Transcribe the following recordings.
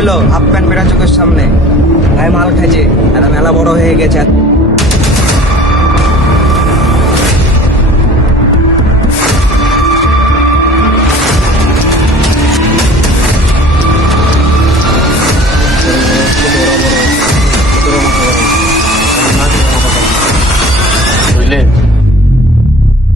হইলো half pant বেড়া চোখের সামনে গায়ে মাল খাইছে আর মেলা বড় হয়ে গেছে।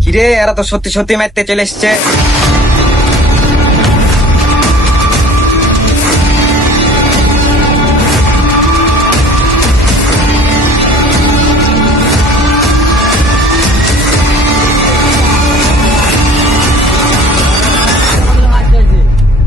কিরে এরা তো সত্যি সত্যি মারতে চলে এসছে।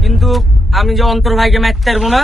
কিন্তু আমি যে অন্তর ভাইকে মারতে পারবো না।